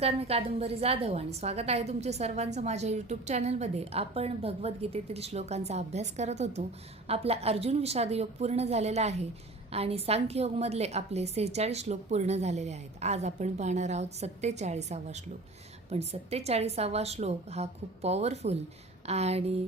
नमस्कार, मी कादंबरी जाधव आणि स्वागत आहे तुमचे सर्वांचं माझ्या यूट्यूब चॅनलमध्ये. आपण भगवद्गीतेतील श्लोकांचा अभ्यास करत होतो. आपला अर्जुन विषाद योग पूर्ण झालेला आहे आणि सांख्ययोगमधले आपले 46 श्लोक पूर्ण झालेले आहेत. आज आपण पाहणार आहोत 47वा श्लोक. पण 47वा श्लोक हा खूप पॉवरफुल आणि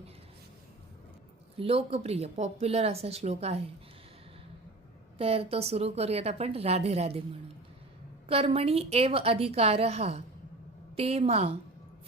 लोकप्रिय पॉप्युलर असा श्लोक आहे. तर तो सुरू करूयात आपण राधे राधे म्हणून. कर्मणी एव अधिकारः ते मा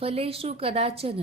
फलेषु कदाचन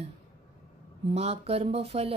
मा कर्मफल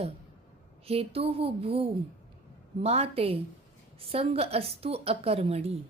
हेतुः भू मा ते संग अस्तु अकर्मणी.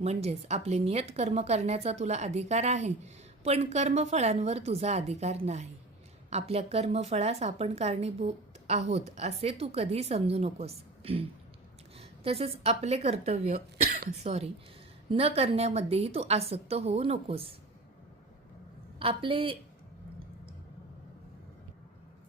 म्हणजेच आपले नियत कर्म करण्याचा तुला अधिकार आहे, पण कर्मफळांवर तुझा अधिकार नाही. आपल्या कर्मफळास आपण कारणीभूत आहोत असे तू कधी समजू नकोस. तसेच आपले कर्तव्य न करण्यामध्येही तू आसक्त होऊ नकोस. आपले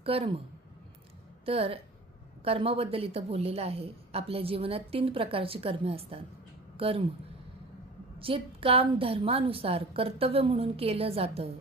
कर्म, तर कर्माबद्दल इथं बोललेलं आहे. आपल्या जीवनात 3 प्रकारची कर्मे असतात. कर्म जे काम धर्मानुसार कर्तव्य म्हणून केलं जातं,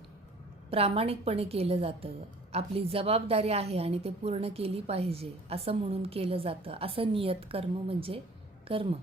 प्रामाणिकपणे केलं जातं, आपली जबाबदारी आहे आणि ते पूर्ण केली पाहिजे असं म्हणून केलं जातं, असं नियत कर्म म्हणजे कर्म.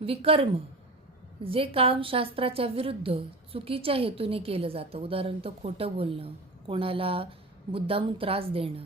विकर्म जे काम शास्त्राच्या विरुद्ध चुकीच्या हेतूने केलं जातं, उदाहरण खोटं बोलणं, कोणाला मुद्दामून त्रास देणं,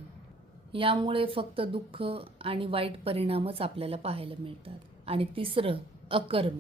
यामुळे फक्त दुःख आणि वाईट परिणामच आपल्याला पाहायला मिळतात. आणि तिसरं अकर्म,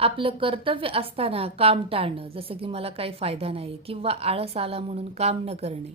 आपलं कर्तव्य असताना काम टाळणं, जसं की मला काही फायदा नाही किंवा आळस आला म्हणून काम न करणे.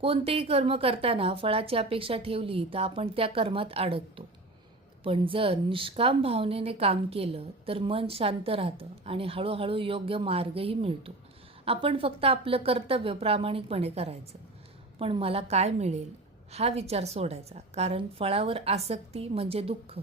कोणतेही कर्म करताना फळाची अपेक्षा ठेवली तर आपण त्या कर्मात अडकतो. पण जर निष्काम भावनेने काम केलं तर मन शांत राहतं आणि हळूहळू योग्य मार्गही मिळतो. आपण फक्त आपलं कर्तव्य प्रामाणिकपणे करायचं, पण मला काय मिळेल हा विचार सोडायचा, कारण फळावर आसक्ती म्हणजे दुःख,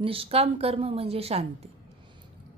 निष्काम कर्म म्हणजे शांती.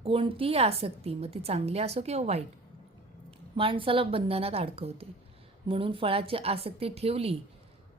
कोणतीही आसक्ती, मग ती चांगली असो किंवा वाईट, माणसाला बंधनात अडकवते. म्हणून फळाची आसक्ती ठेवली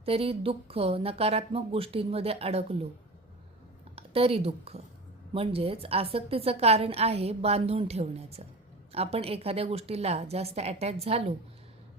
तरी दुःख, नकारात्मक गोष्टींमध्ये अडकलो तरी दुःख. म्हणजेच आसक्तीचं कारण आहे बांधून ठेवण्याचं. आपण एखाद्या गोष्टीला जास्त अटॅच झालो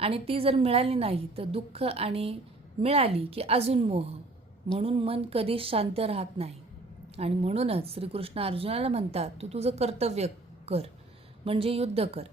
आणि ती जर मिळाली नाही तर दुःख, आणि मिळाली की अजून मोह. म्हणून मन कधीच शांत राहत नाही. आणि म्हणूनच श्रीकृष्ण अर्जुनाला म्हणतात, तू तुझं कर्तव्य कर, म्हणजे युद्ध कर.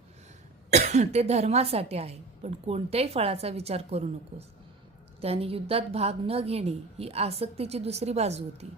ते धर्मासाठी आहे, पण कोणत्याही फळाचा विचार करू नकोस. त्याने युद्धात भाग न घेणे ही आसक्तीची दुसरी बाजू होती.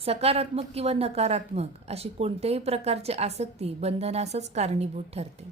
सकारात्मक किंवा नकारात्मक अशी कोणत्याही प्रकारची आसक्ती बंधनासच कारणीभूत ठरते.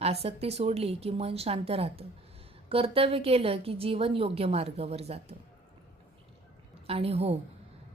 आसक्ती सोडली की मन शांत राहतं. कर्तव्य केलं की जीवन योग्य मार्गावर जातं. आणि हो,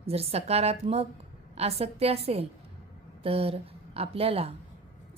जर सकारात्मक आसक्ती असेल तर आपल्याला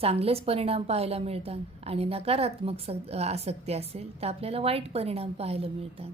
चांगलेच परिणाम पाहायला मिळतात, आणि नकारात्मक आसक्ती असेल तर आपल्याला वाईट परिणाम पाहायला मिळतात.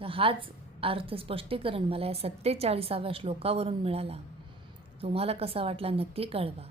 तर हाच अर्थ स्पष्टीकरण मला या 47व्या श्लोकावरून मिळाला. तुम्हाला कसा वाटला नक्की कळवा.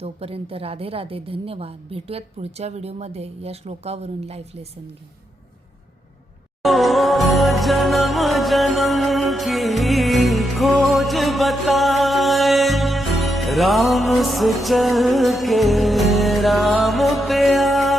तोपर्यंत राधे राधे, धन्यवाद. भेटूयात पुढच्या व्हिडिओमध्ये या श्लोकावरून लाईफ लेसन घेऊन. जन्म जन्म की खोज बताए, राम से चल के राम पे आए।